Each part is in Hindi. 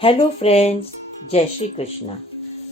हेलो फ्रेंड्स, जय श्री कृष्णा।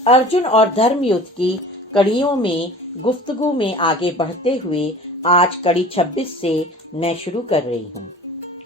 अर्जुन और धर्म युद्ध की कड़ियों में गुफ्तगू में आगे बढ़ते हुए आज कड़ी 26 से मैं शुरू कर रही हूँ।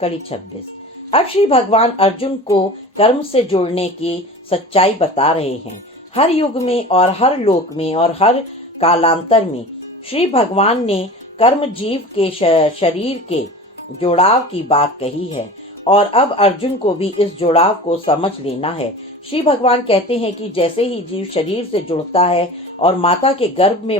कड़ी 26। अब श्री भगवान अर्जुन को कर्म से जोड़ने की सच्चाई बता रहे हैं। हर युग में और हर लोक में और हर कालांतर में श्री भगवान ने कर्म जीव के शरीर के जोड़ाव की बात कही है और अब अर्जुन को भी इस जुड़ाव को समझ लेना है। श्री भगवान कहते हैं कि जैसे ही जीव शरीर से जुड़ता है और माता के गर्भ में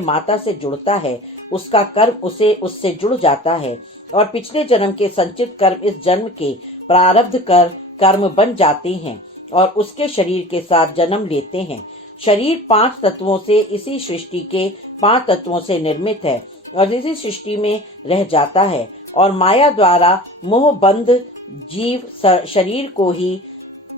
माता से जुड़ता है, उसका कर्म उससे जुड़ जाता है और पिछले जन्म के संचित कर्म इस जन्म के प्रारब्ध कर्म बन जाते हैं और उसके शरीर के साथ जन्म लेते हैं। शरीर 5 तत्वों से, इसी सृष्टि के 5 तत्वों से निर्मित है और इसी सृष्टि में रह जाता है और माया द्वारा मोह बंध जीव शरीर को ही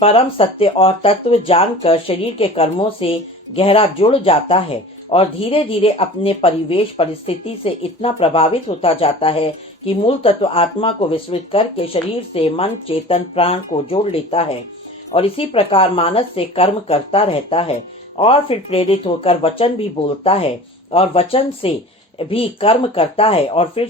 परम सत्य और तत्व जानकर शरीर के कर्मों से गहरा जुड़ जाता है और धीरे धीरे अपने परिवेश परिस्थिति से इतना प्रभावित होता जाता है कि मूल तत्व आत्मा को विस्मृत करके शरीर से मन, चेतन, प्राण को जोड़ लेता है और इसी प्रकार मानस से कर्म करता रहता है और फिर प्रेरित होकर वचन भी बोलता है और वचन से भी कर्म करता है और फिर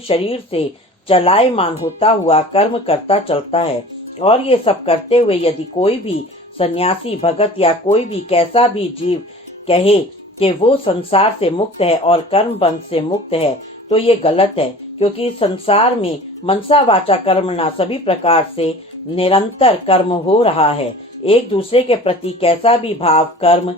शरीर से चलायमान होता हुआ कर्म करता चलता है। और ये सब करते हुए यदि कोई भी सन्यासी, भगत या कोई भी कैसा भी जीव कहे कि वो संसार से मुक्त है और कर्म बंध से मुक्त है तो ये गलत है, क्योंकि संसार में मनसा वाचा कर्मणा सभी प्रकार से निरंतर कर्म हो रहा है। एक दूसरे के प्रति कैसा भी भाव कर्म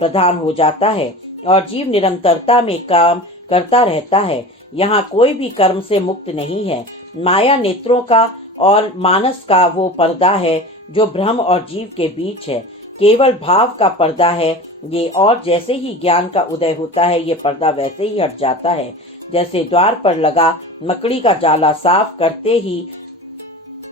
प्रधान हो जाता है और जीव निरंतरता में काम करता रहता है। यहाँ कोई भी कर्म से मुक्त नहीं है। माया नेत्रों का और मानस का वो पर्दा है जो ब्रह्म और जीव के बीच है, केवल भाव का पर्दा है ये। और जैसे ही ज्ञान का उदय होता है ये पर्दा वैसे ही हट जाता है जैसे द्वार पर लगा मकड़ी का जाला साफ करते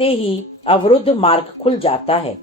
ही अवरुद्ध मार्ग खुल जाता है।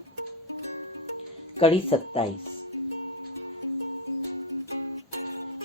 कड़ी 27।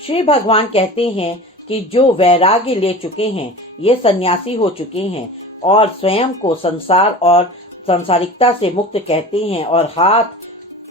श्री भगवान कहते हैं कि जो वैराग्य ले चुके हैं, ये सन्यासी हो चुके हैं और स्वयं को संसार और सांसारिकता से मुक्त कहते हैं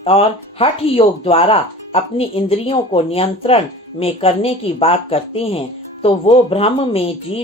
और हठ योग द्वारा अपनी इंद्रियों को नियंत्रण में करने की बात करते हैं, तो वो भ्रम में जी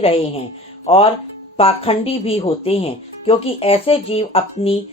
रहे हैं और पाखंडी भी होते हैं, क्योंकि ऐसे जीव अपनी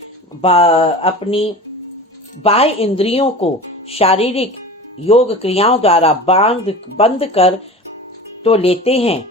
बाह्य इंद्रियों को शारीरिक योग क्रियाओं द्वारा बांध तो लेते हैं,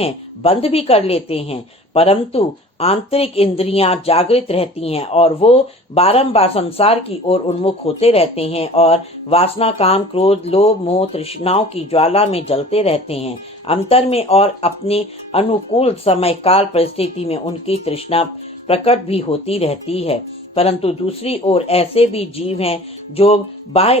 बंद भी कर लेते हैं, परंतु आंतरिक इंद्रियां जागृत रहती हैं और वो बारंबार संसार की ओर उन्मुख होते रहते हैं और वासना, काम, क्रोध, लोभ, मोह, तृष्णाओं की ज्वाला में जलते रहते हैं। अंतर में और अपने अनुकूल समय काल परिस्थिति में उनकी तृष्णा प्रकट भी होती रहती है। परंतु दूसरी ओर ऐसे भी जीव हैं जो बाह्य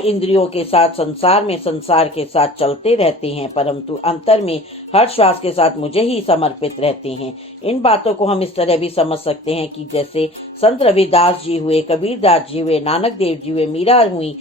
इंद्रियों के साथ संसार के साथ चलते रहते हैं, परंतु अंतर में हर श्वास के साथ मुझे ही समर्पित रहते हैं। इन बातों को हम इस तरह भी समझ सकते हैं कि जैसे संत रविदास जी हुए, कबीरदास जी हुए, नानक देव जी हुए, मीरा हुई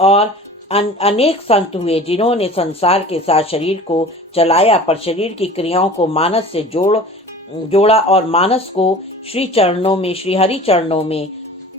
और अनेक संत हुए जिन्होंने संसार के साथ शरीर को चलाया, पर शरीर की क्रियाओं को मानस से जोड़ा और मानस को श्री हरि चरणों में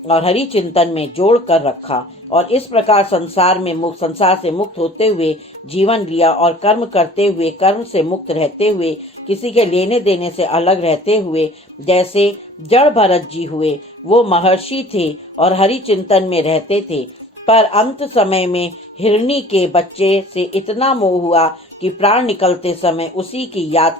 और हरि चिंतन में जोड़ कर रखा और इस प्रकार संसार से मुक्त होते हुए जीवन लिया और कर्म करते हुए, कर्म से मुक्त रहते हुए, किसी के लेने देने से अलग रहते हुए, जैसे जड़ भरत जी हुए, वो महर्षि थे और हरि चिंतन में रहते थे, पर अंत समय में हिरणी के बच्चे से इतना मोह हुआ कि प्राण निकलते समय उसी की याद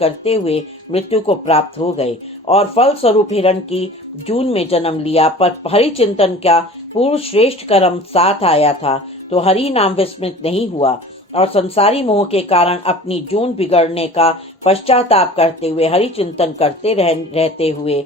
करते हुए मृत्यु को प्राप्त हो गए और फल स्वरूप हिरण की जून में जन्म लिया। पर हरि चिंतन का पूर्व श्रेष्ठ कर्म साथ आया था तो हरि नाम विस्मृत नहीं हुआ और संसारी मोह के कारण अपनी जून बिगड़ने का पश्चाताप करते हुए हरि चिंतन करते रहते हुए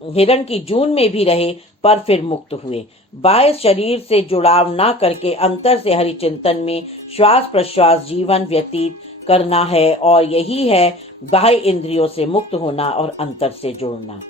हिरण की जून में भी रहे, पर फिर मुक्त हुए। बाह्य शरीर से जुड़ाव न करके अंतर से हरि चिंतन में श्वास प्रश्वास जीवन व्यतीत करना है और यही है बाह्य इंद्रियों से मुक्त होना और अंतर से जुड़ना।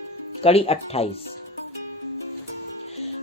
कड़ी 28।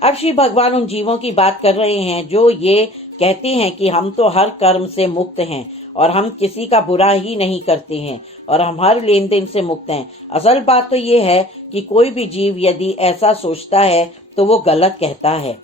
अब श्री भगवान उन जीवों की बात कर रहे हैं जो ये कहते हैं कि हम तो हर कर्म से मुक्त हैं और हम किसी का बुरा ही नहीं करते हैं और हम हर लेन देन से मुक्त हैं। असल बात तो ये है कि कोई भी जीव यदि ऐसा सोचता है तो वो गलत कहता है।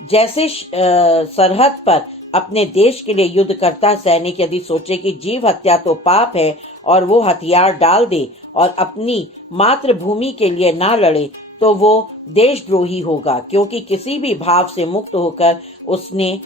जैसे सरहद पर अपने देश के लिए युद्ध करता सैनिक यदि सोचे कि जीव हत्या तो पाप है और वो हथियार डाल दे और अपनी मातृभूमि के लिए ना लड़े तो वो देशद्रोही होगा, क्योंकि किसी भी भाव से मुक्त होकर उसने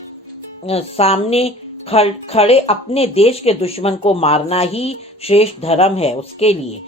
सामने खड़े अपने देश के दुश्मन को मारना ही श्रेष्ठ धर्म है उसके लिए।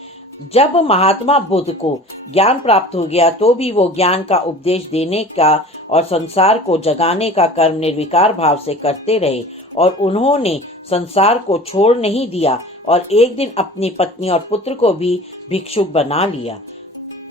जब महात्मा बुद्ध को ज्ञान प्राप्त हो गया तो भी वो ज्ञान का उपदेश देने का और संसार को जगाने का कर्म निर्विकार भाव से करते रहे और उन्होंने संसार को छोड़ नहीं दिया और एक दिन अपनी पत्नी और पुत्र को भी भिक्षुक बना लिया।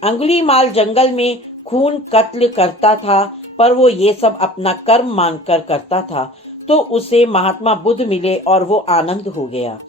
अंगुलीमाल जंगल में खून कत्ल करता था पर वो ये सब अपना कर्म मानकर करता था, तो उसे महात्मा बुद्ध मिले और वो आनंद हो गया।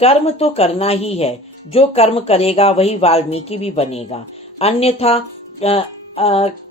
कर्म तो करना ही है, जो कर्म करेगा वही वाल्मीकि भी बनेगा, अन्यथा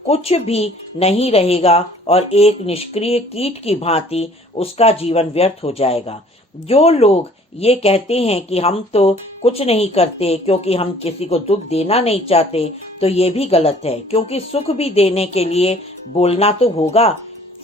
कुछ भी नहीं रहेगा और एक निष्क्रिय कीट की भांति उसका जीवन व्यर्थ हो जाएगा। जो लोग ये कहते हैं कि हम तो कुछ नहीं करते क्योंकि हम किसी को दुख देना नहीं चाहते, तो ये भी गलत है, क्योंकि सुख भी देने के लिए बोलना तो होगा।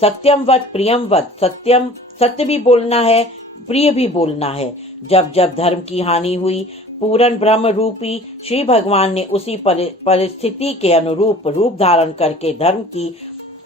सत्यम वद प्रियम वद, सत्यम सत्य भी बोलना है, प्रिय भी बोलना है। जब जब धर्म की हानि हुई, पूर्ण ब्रह्म रूपी श्री भगवान ने उसी परिस्थिति के अनुरूप रूप धारण करके धर्म की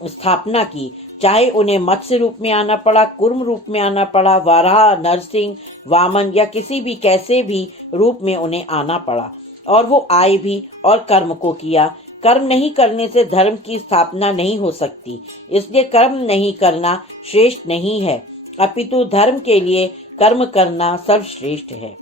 स्थापना की। चाहे उन्हें मत्स्य रूप में आना पड़ा, कुर्म रूप में आना पड़ा, वराह, नरसिंह, वामन या किसी भी कैसे भी रूप में उन्हें आना पड़ा, और वो आए भी और कर्म को किया। कर्म नहीं करने से धर्म की स्थापना नहीं हो सकती, इसलिए कर्म नहीं करना श्रेष्ठ नहीं है, अपितु धर्म के लिए कर्म करना सर्वश्रेष्ठ है।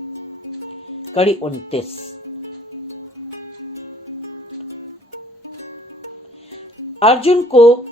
कड़ी 29। अर्जुन को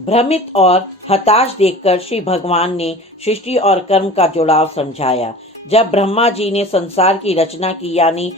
भ्रमित और हताश देखकर श्री भगवान ने सृष्टि और कर्म का जुड़ाव समझाया। जब ब्रह्मा जी ने संसार की रचना की, यानी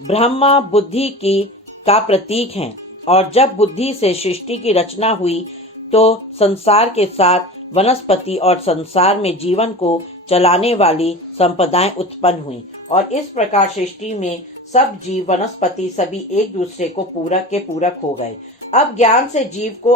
ब्रह्मा बुद्धि की का प्रतीक हैं, और जब बुद्धि से सृष्टि की रचना हुई तो संसार के साथ वनस्पति और संसार में जीवन को चलाने वाली संपदाएं उत्पन्न हुई, और इस प्रकार सृष्टि में सब जीव वनस्पति सभी एक दूसरे को पूरक हो गए। अब ज्ञान से जीव को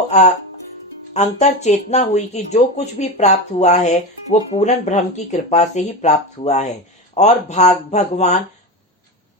अंतर चेतना हुई कि जो कुछ भी प्राप्त हुआ है वो पूर्ण ब्रह्म की कृपा से ही प्राप्त हुआ है, और भगवान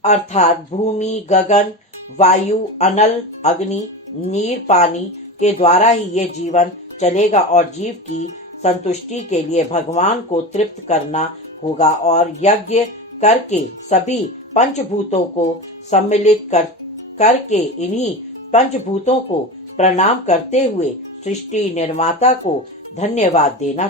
अर्थात भूमि, गगन, वायु, अनल, अग्नि, नीर, पानी के द्वारा ही ये जीवन चलेगा, और जीव की संतुष्टि के लिए भगवान को तृप्त करना होगा और यज्ञ करके सभी पंचभूतों को सम्मिलित करके इन्हीं पंचभूतों को प्रणाम करते हुए सृष्टि निर्माता को धन्यवाद देना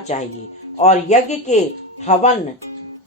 चाहिए, और यज्ञ के हवन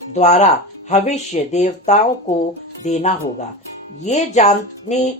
द्वारा हविष्य देवताओं को देना होगा। ये जानने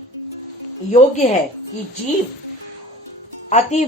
योग्य है कि जीव अति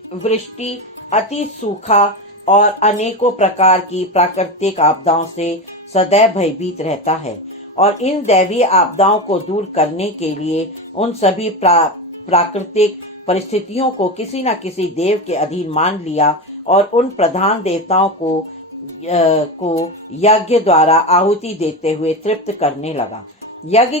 वृष्टि, अति सूखा और अनेकों प्रकार की प्राकृतिक आपदाओं से सदैव भयभीत रहता है, और इन दैवीय आपदाओं को दूर करने के लिए उन सभी प्राकृतिक परिस्थितियों को किसी न किसी देव के अधीन मान लिया और उन प्रधान देवताओं को यज्ञ द्वारा आहुति देते हुए तृप्त करने लगा। यज्ञ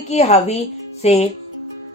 की हवि से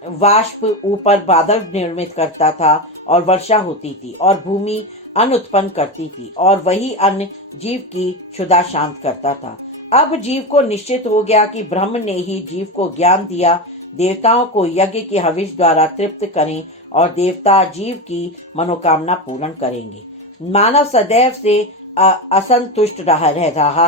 वाष्प ऊपर बादल निर्मित करता था और वर्षा होती थी, और भूमि अन्न उत्पन्न करती थी, और वही अन्न जीव की क्षुधा शांत करता था। अब जीव को निश्चित हो गया कि ब्रह्म ने ही जीव को ज्ञान दिया। देवताओं को यज्ञ के हविष द्वारा तृप्त करें और देवता जीव की मनोकामना पूर्ण करेंगे। मानव सदैव से असंतुष्ट रह रहा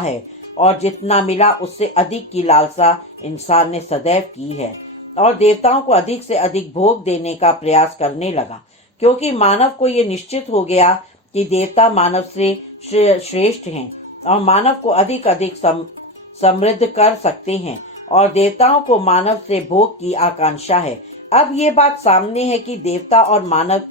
है, और जितना मिला उससे अधिक की लालसा इंसान ने सदैव की है, और देवताओं को अधिक से अधिक भोग देने का प्रयास करने लगा, क्योंकि मानव को ये निश्चित हो गया कि देवता मानव से श्रेष्ठ हैं और मानव को अधिक अधिक समृद्ध कर सकते हैं, और देवताओं को मानव से भोग की आकांक्षा है। अब ये बात सामने है कि देवता और मानव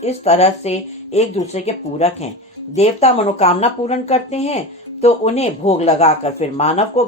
इस तरह से एक दूसरे के पूरक हैं। देवता मनोकामना पूर्ण करते हैं तो उन्हें भोग लगाकर फिर मानव को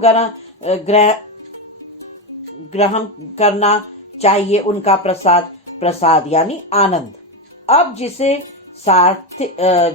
ग्रहण करना चाहिए उनका प्रसाद यानी आनंद। अब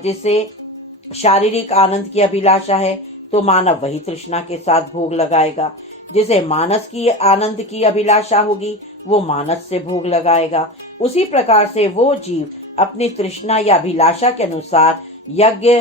जिसे शारीरिक आनंद की अभिलाषा है तो मानव वही तृष्णा के साथ भोग लगाएगा। जिसे मानस की आनंद की अभिलाषा होगी वो मानस से भोग लगाएगा। उसी प्रकार से वो जीव अपनी तृष्णा या अभिलाषा के अनुसार यज्ञ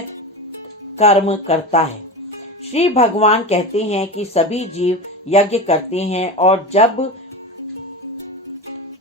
कर्म करता है। श्री भगवान कहते हैं कि सभी जीव यज्ञ करते हैं और जब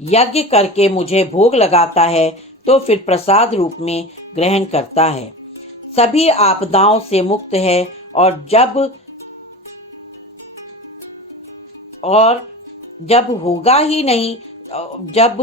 यज्ञ करके मुझे भोग लगाता है तो फिर प्रसाद रूप में ग्रहण करता है। सभी आपदाओं से मुक्त है और जब होगा ही नहीं, जब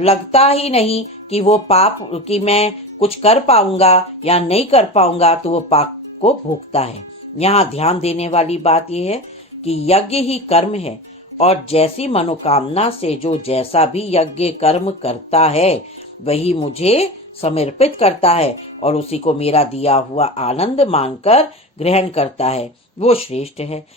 लगता ही नहीं कि वो पाप कि मैं कुछ कर पाऊंगा या नहीं कर पाऊंगा तो वो पाप को भोगता है। यहाँ ध्यान देने वाली बात यह है कि यज्ञ ही कर्म है और जैसी मनोकामना से जो जैसा भी यज्ञ कर्म करता है वही मुझे समर्पित करता है और उसी को मेरा दिया हुआ आनंद मानकर ग्रहण करता है, वो श्रेष्ठ है,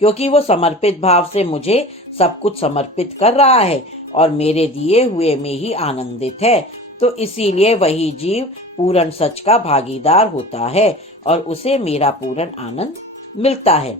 क्योंकि वो समर्पित भाव से मुझे सब कुछ समर्पित कर रहा है और मेरे दिए हुए में ही आनंदित है। तो इसीलिए वही जीव पूर्ण सच का भागीदार होता है और उसे मेरा पूर्ण आनंद मिलता है।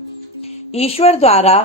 ईश्वर द्वारा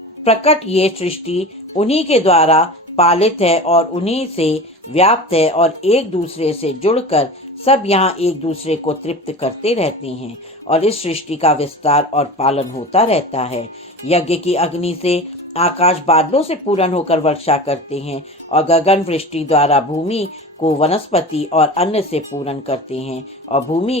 प्रकट ये सृष्टि उन्हीं के द्वारा पालित है और उन्हीं से व्याप्त है और एक दूसरे से जुड़कर सब यहाँ एक दूसरे को तृप्त करते रहते हैं और इस सृष्टि का विस्तार और पालन होता रहता है। यज्ञ की अग्नि से आकाश बादलों से पूर्ण होकर वर्षा करते हैं और गगन वृष्टि द्वारा भूमि को वनस्पति और अन्न से पूर्ण करते हैं और भूमि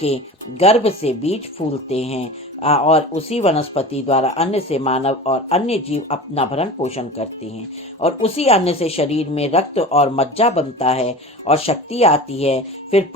के गर्भ से बीज फूलते हैं और उसी वनस्पति द्वारा अन्न से मानव और अन्य जीव अपना भरण पोषण करते हैं और उसी अन्न से शरीर में रक्त और मज्जा बनता है और शक्ति आती है। फिर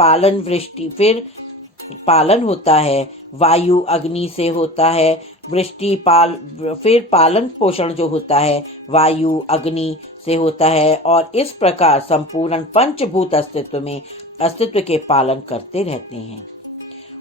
पालन होता है, वायु अग्नि से होता है, फिर पालन पोषण जो होता है वायु अग्नि से होता है और इस प्रकार संपूर्ण पंचभूत अस्तित्व के पालन करते रहते हैं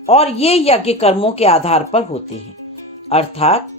और ये यज्ञ कर्मों के आधार पर होते हैं। अर्थात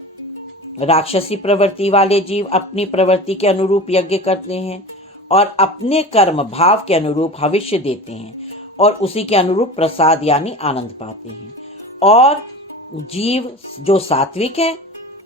राक्षसी प्रवृत्ति वाले जीव अपनी प्रवृत्ति के अनुरूप यज्ञ करते हैं और अपने कर्म भाव के अनुरूप भविष्य देते हैं और उसी के अनुरूप प्रसाद यानी आनंद पाते हैं। और जीव जो सात्विक हैं,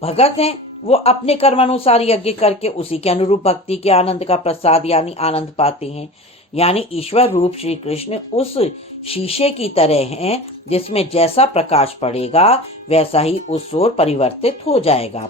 भगत हैं, वो अपने कर्मानुसार यज्ञ करके उसी के अनुरूप भक्ति के आनंद का प्रसाद यानी आनंद पाते हैं। यानी ईश्वर रूप श्री कृष्ण उस शीशे की तरह हैं जिसमें जैसा प्रकाश पड़ेगा वैसा ही उस ओर परिवर्तित हो जाएगा।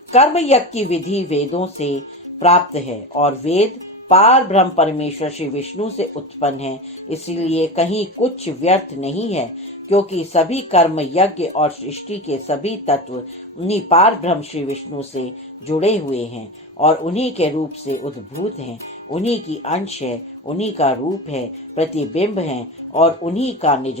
कर्म यज्ञ की विधि वेदों से प्राप्त है और वेद पार ब्रह्म परमेश्वर श्री विष्णु से उत्पन्न है, इसलिए कहीं कुछ व्यर्थ नहीं है, क्योंकि सभी कर्म यज्ञ और सृष्टि के सभी तत्व उन्हीं पार ब्रह्म श्री विष्णु से जुड़े हुए हैं और उन्हीं के रूप से उद्भूत हैं, उन्हीं की अंश है, उन्हीं का रूप है, प्रतिबिंब है और उन्हीं का निज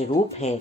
रूप है।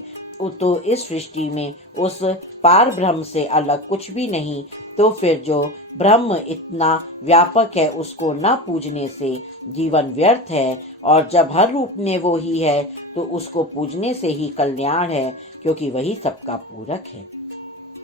तो इस सृष्टि में उस पार ब्रह्म से अलग कुछ भी नहीं, तो फिर जो ब्रह्म इतना व्यापक है उसको न पूजने से जीवन व्यर्थ है और जब हर रूप में वो ही है तो उसको पूजने से ही कल्याण है, क्योंकि वही सबका पूरक है।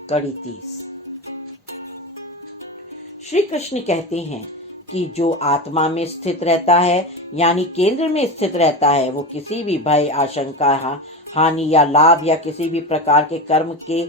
कड़ी 30। श्री कृष्ण कहते हैं कि जो आत्मा में स्थित रहता है यानी केंद्र में स्थित रहता है वो किसी भी भय आशंका हानि या लाभ या किसी भी प्रकार के कर्म के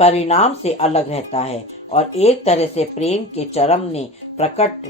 परिणाम से अलग रहता है और एक तरह से प्रेम के चरम में प्रकट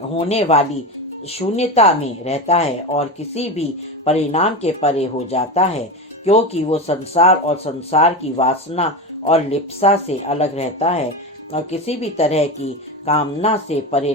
होने वाली शून्यता में रहता है और किसी भी परिणाम के परे हो जाता है, क्योंकि वो संसार और संसार की वासना और लिप्सा से अलग रहता है और किसी भी तरह की कामना से परे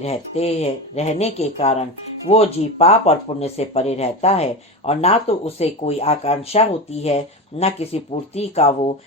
रहने के कारण वो जीव पाप और पुण्य से परे रहता है और ना तो उसे कोई आकांक्षा होती है न किसी पूर्ति का वो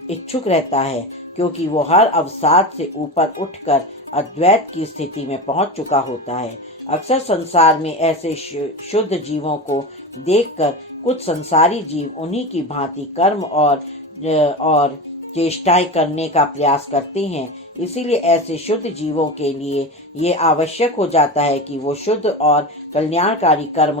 इच्छुक रहता है, क्योंकि वो हर अवसाद से ऊपर उठकर अद्वैत की स्थिति में पहुंच चुका होता है। अक्सर संसार में ऐसे शुद्ध जीवों को देखकर कुछ संसारी जीव उन्हीं की भांति कर्म और चेष्टाएं करने का प्रयास करते हैं। इसीलिए ऐसे शुद्ध जीवों के लिए ये आवश्यक हो जाता है कि वो शुद्ध और कल्याणकारी कर्म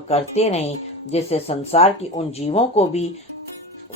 करते रहें, जिससे संसार की उन जीवों को भी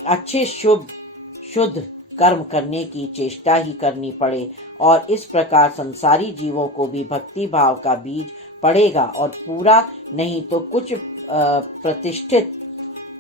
अच्छे शुद्ध कर्म करने की चेष्टा ही करनी पड़े और इस प्रकार संसारी जीवों को भी भक्ति भाव का बीज पड़ेगा और पूरा नहीं तो कुछ प्रतिष्ठित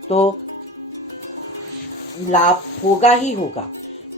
तो लाभ होगा ही होगा।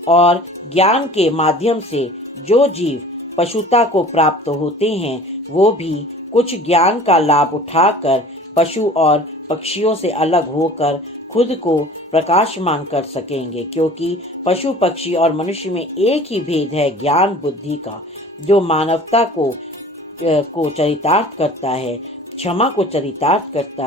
और ज्ञान के माध्यम से जो जीव पशुता को प्राप्त होते हैं वो भी कुछ ज्ञान का लाभ उठाकर पशु और पक्षियों से अलग होकर खुद को प्रकाशमान कर सकेंगे, क्योंकि पशु पक्षी और मनुष्य में एक ही भेद है, ज्ञान बुद्धि का, जो मानवता को चरितार्थ करता है, क्षमा को चरितार्थ करता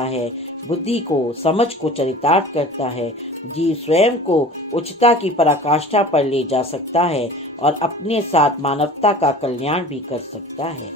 है, बुद्धि को, समझ को चरितार्थ करता है। जीव स्वयं को उच्चता की पराकाष्ठा पर ले जा सकता है और अपने साथ मानवता का कल्याण भी कर सकता है।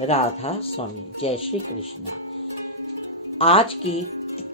राधा स्वामी। जय श्री कृष्णा। आज की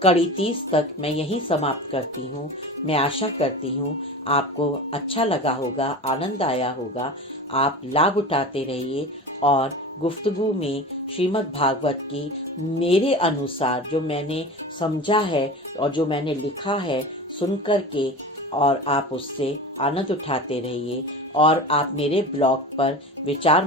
कड़ी 30 तक मैं यहीं समाप्त करती हूँ। मैं आशा करती हूँ आपको अच्छा लगा होगा, आनंद आया होगा। आप लाभ उठाते रहिए और गुफ्तगू में श्रीमद् भागवत की मेरे अनुसार जो मैंने समझा है और जो मैंने लिखा है सुन कर के, और आप उससे आनंद उठाते रहिए। और आप मेरे ब्लॉग पर विचार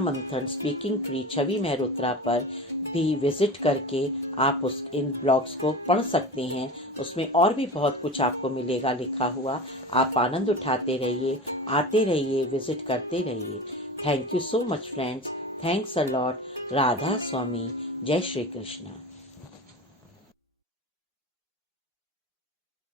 मंथन स्पीकिंग ट्री छवि मेहरोत्रा पर भी विजिट करके आप इन ब्लॉग्स को पढ़ सकते हैं। उसमें और भी बहुत कुछ आपको मिलेगा लिखा हुआ। आप आनंद उठाते रहिए, आते रहिए, विजिट करते रहिए। Thank you so much friends. Thanks a lot. Radha Swami. जय श्री कृष्णा।